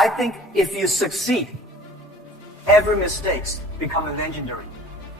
I think if you succeed, every mistake becomes legendary.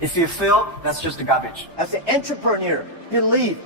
If you fail, that's just garbage. As an entrepreneur, believe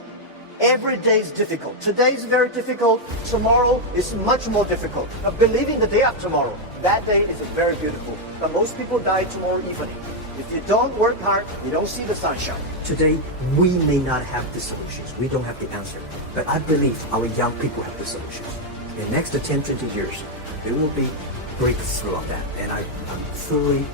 every day is difficult. Today is very difficult. Tomorrow is much more difficult. But believing the day after tomorrow, that day is very beautiful. But most people die tomorrow evening. If you don't work hard, you don't see the sunshine. Today, we may not have the solutions. We don't have the answer. But I believe our young people have the solutions. In the next 10, 20 years, there will be breakthrough on that. And I'm fully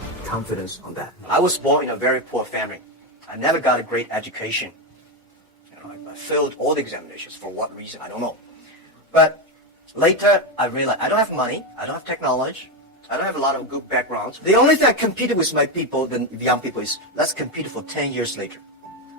confident on that. I was born in a very poor family. I never got a great education. I failed all the examinations. For what reason, I don't know. But later, I realized I don't have money. I don't have technology. I don't have a lot of good backgrounds. The only thing I competed with my people, the young people, is let's compete for 10 years later.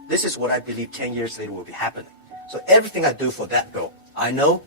This is what I believe 10 years later will be happening. So everything I do for that goal, I know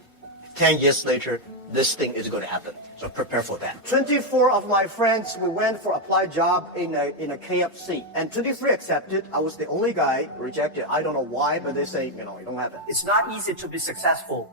10 years later, this thing is going to happen. So prepare for that. 24 of my friends, we went for applied job in a KFC. And 23 accepted. I was the only guy rejected. I don't know why, but they say, you don't have it. It's not easy to be successful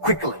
quickly.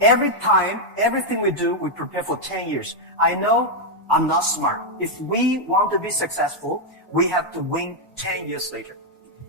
Every time, everything we do, we prepare for 10 years. I know I'm not smart. If we want to be successful, we have to win 10 years later.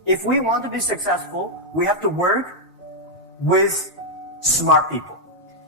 If we want to be successful, we have to work with smart people.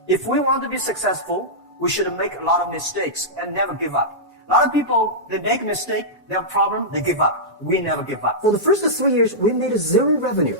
If we want to be successful, we should make a lot of mistakes and never give up. A lot of people, they make a mistake, they have a problem, they give up. We never give up. For the first 3 years, we made zero revenue.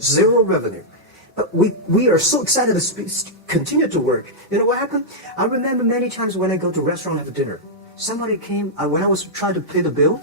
Zero revenue. But we are so excited to continue to work. You know what happened? I remember many times when I go to a restaurant and have dinner, somebody came, when I was trying to pay the bill,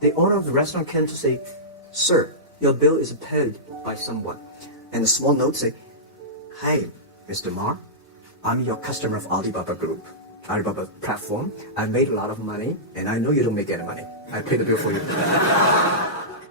the owner of the restaurant came to say, "Sir, your bill is paid by someone." And a small note say, "Hey, Mr. Ma, I'm your customer of Alibaba Group, Alibaba platform. I made a lot of money, and I know you don't make any money. I pay the bill for you."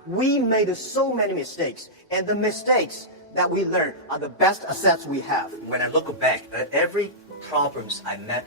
We made so many mistakes, and the mistakes that we learn are the best assets we have. When I look back, every problems I met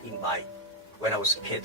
when I was a kid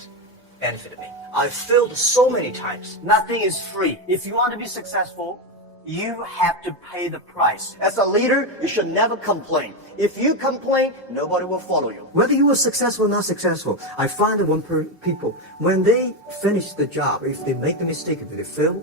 benefited me. I failed so many times. Nothing is free. If you want to be successful, you have to pay the price. As a leader, you should never complain. If you complain, nobody will follow you. Whether you were successful or not successful, I find that people, when they finish the job, if they make the mistake, if they fail,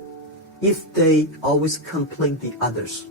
if they always complain the others,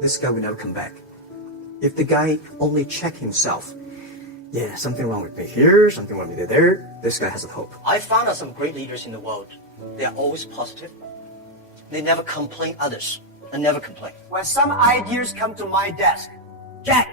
this guy will never come back. If the guy only check himself, yeah, something wrong with me here, something wrong with me there, this guy has a hope. I found out some great leaders in the world. They are always positive. They never complain others. They never complain. When some ideas come to my desk, Jack,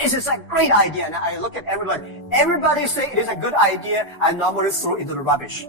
this is a great idea. And I look at everybody. Everybody say it is a good idea. I normally throw it into the rubbish.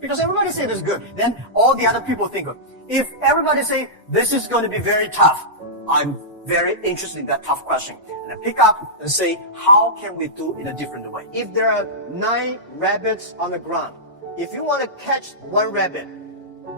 Because everybody say it is good. Then all the other people think of, if everybody say this is going to be very tough, I'm very interested in that tough question. And I pick up and say, how can we do it in a different way? If there are 9 rabbits on the ground, if you want to catch one rabbit,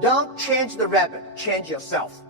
don't change the rabbit, change yourself.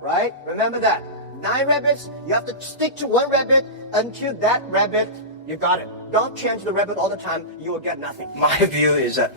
Right? Remember that. 9 rabbits, you have to stick to one rabbit until that rabbit, you got it. Don't change the rabbit all the time, you will get nothing. My view is that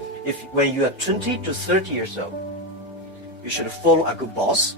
when you are 20 to 30 years old, you should follow a good boss,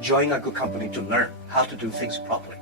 join a good company to learn how to do things properly.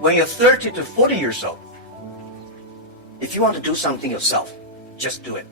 When you're 30 to 40 years old, if you want to do something yourself, just do it.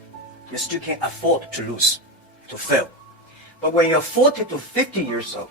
You still can't afford to lose, to fail. But when you're 40 to 50 years old,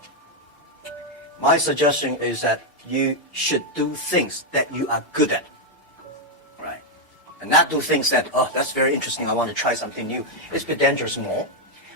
my suggestion is that you should do things that you are good at, right? And not do things that, oh, that's very interesting, I want to try something new. It's a bit dangerous more.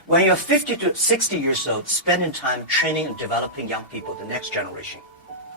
When you're 50 to 60 years old, spending time training and developing young people, the next generation.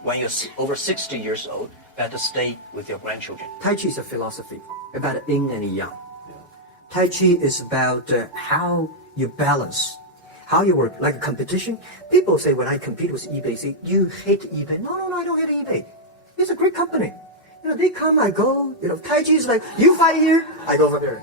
When you're over 60 years old, better stay with your grandchildren. Tai Chi is a philosophy about yin and yang. Tai Chi is about how you balance, how you work, like a competition. People say when I compete with eBay, say, you hate eBay. No, I don't hate eBay. It's a great company. They come, I go. Tai Chi is like, you fight here, I go over there.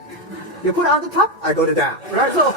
You put on the top, I go to down. Right? So,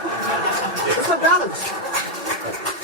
it's a balance.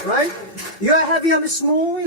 Right? You're heavy, I'm small,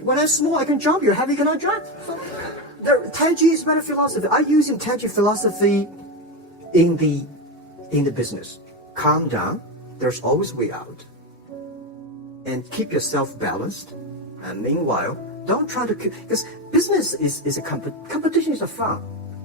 When I'm small, I can jump. You're heavy, cannot jump. So, Tai Chi is better philosophy. I'm using Tai Chi philosophy in the business. Calm down. There's always way out. And keep yourself balanced. And meanwhile, don't try to... Because business is a competition is a fun.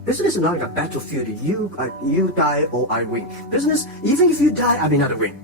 Business is not like a battlefield. You die or I win. Business, even if you die, I may not win.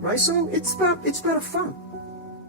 Right? So it's better fun.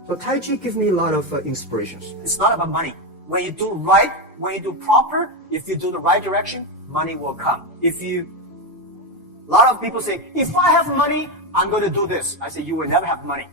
So Tai Chi gives me a lot of inspirations. It's not about money. When you do right, when you do proper, if you do the right direction, money will come. A lot of people say, if I have money, I'm going to do this. I say, you will never have money.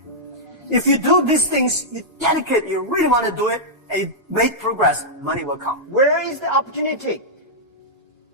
If you do these things, you dedicate, you really want to do it, and you make progress, money will come. Where is the opportunity?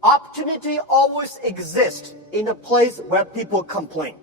Opportunity always exists in a place where people complain.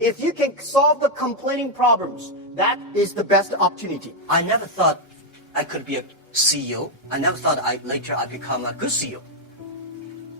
If you can solve the complaining problems, that is the best opportunity. I never thought I could be a CEO. I never thought later I'd become a good CEO.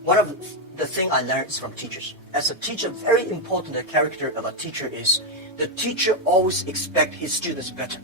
One of the things I learned is from teachers. As a teacher, very important character of a teacher is the teacher always expects his students better.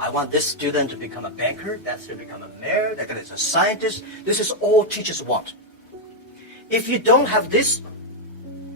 I want this student to become a banker, that student to become a mayor, that guy is a scientist. This is all teachers want. If you don't have this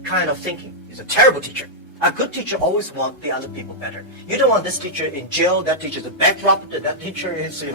kind of thinking, it's a terrible teacher. A good teacher always wants the other people better. You don't want this teacher in jail, that teacher is bankrupt, that teacher is, you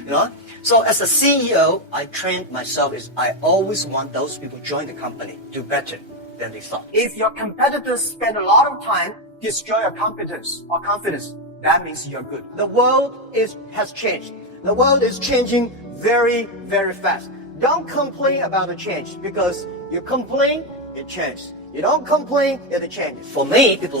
know. So as a CEO, I trained myself I always want those people to join the company, do better than they thought. If your competitors spend a lot of time destroy your competence or confidence, that means you're good. The world has changed. The world is changing very, very fast. Don't complain about the change, because you complain, it changes. You don't complain, it changes. For me, people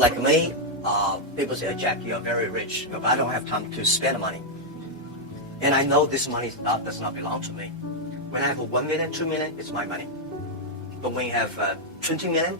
like me, people say, Jack, you're very rich, but I don't have time to spend money. And I know this money does not belong to me. When I have 1 million, 2 million, it's my money. But when you have 20 million,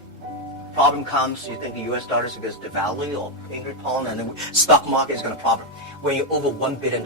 problem comes, you think the US dollar is going to devalue or English pound, and the stock market is going to problem. When you're over $1 billion,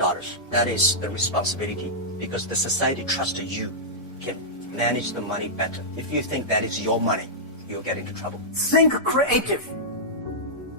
that is the responsibility, because the society trusts you can manage the money better. If you think that is your money, you'll get into trouble. Think creative.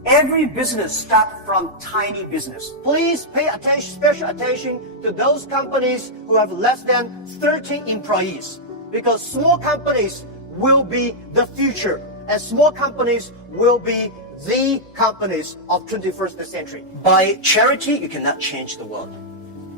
Every business starts from tiny business. Please pay attention, special attention to those companies who have less than 30 employees, because small companies will be the future, and small companies will be the companies of 21st century. By charity, you cannot change the world.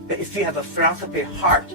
But if you have a philanthropy heart,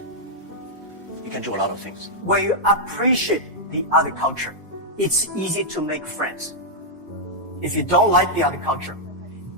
you can do a lot of things. When you appreciate the other culture, it's easy to make friends. If you don't like the other culture,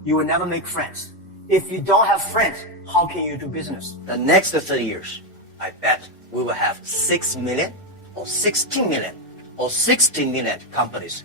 you will never make friends. If you don't have friends, how can you do business? The next 30 years, I bet we will have 6 million or 16 million or 60 million companies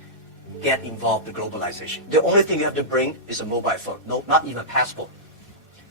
get involved in globalization. The only thing you have to bring is a mobile phone. No, not even a passport.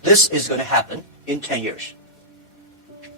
This is going to happen in 10 years.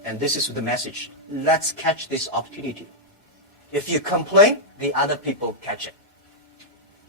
And this is the message. Let's catch this opportunity. If you complain, the other people catch it.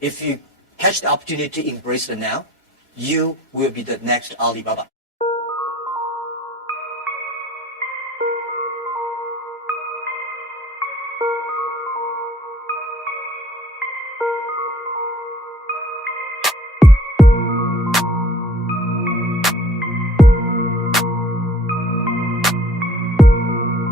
If you catch the opportunity, embrace it now, you will be the next Alibaba.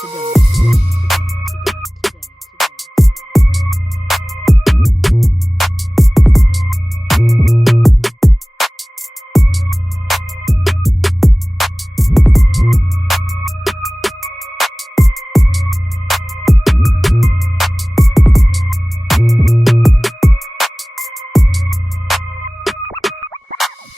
Today.